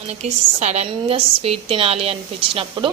మనకి సడన్గా స్వీట్ తినాలి అనిపించినప్పుడు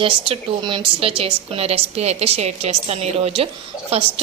జస్ట్ 2 మినిట్స్లో చేసుకునే రెసిపీ అయితే షేర్ చేస్తాను ఈరోజు. ఫస్ట్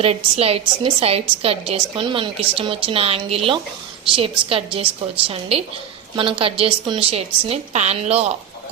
బ్రెడ్ స్లైడ్స్ని సైడ్స్ కట్ చేసుకొని మనకి ఇష్టం వచ్చిన యాంగిల్లో షేప్స్ కట్ చేసుకోవచ్చండి. మనం కట్ చేసుకున్న షేప్స్ని ప్యాన్లో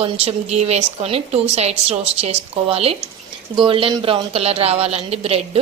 కొంచెం గీ వేసుకొని 2 సైడ్స్ రోస్ట్ చేసుకోవాలి. గోల్డెన్ బ్రౌన్ కలర్ రావాలండి. బ్రెడ్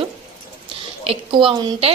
ఎక్కువ ఉంటే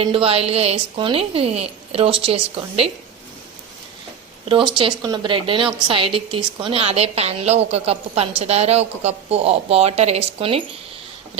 2 వాయిల్గా వేసుకొని రోస్ట్ చేసుకోండి. రోస్ట్ చేసుకున్న బ్రెడ్ని ఒక సైడ్కి తీసుకొని అదే ప్యాన్లో 1 కప్పు పంచదార, 1 కప్పు వాటర్ వేసుకొని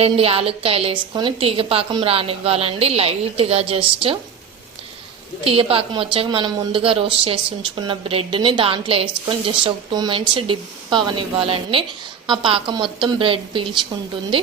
2 యాలక్కాయలు వేసుకొని తీగపాకం రానివ్వాలండి. లైట్గా జస్ట్ తీగపాకం వచ్చాక మనం ముందుగా రోస్ట్ చేసి ఉంచుకున్న బ్రెడ్ని దాంట్లో వేసుకొని జస్ట్ ఒక 2 మినిట్స్ డిప్ అవనివ్వాలండి. ఆ పాకం మొత్తం బ్రెడ్ పీల్చుకుంటుంది.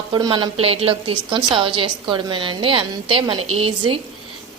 అప్పుడు మనం ప్లేట్లోకి తీసుకొని సర్వ్ చేసుకోవడమేనండి. అంతే, మన ఈజీ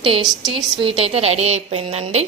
టేస్టీ స్వీట్ అయితే రెడీ అయిపోయిందండి.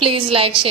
Please like, share.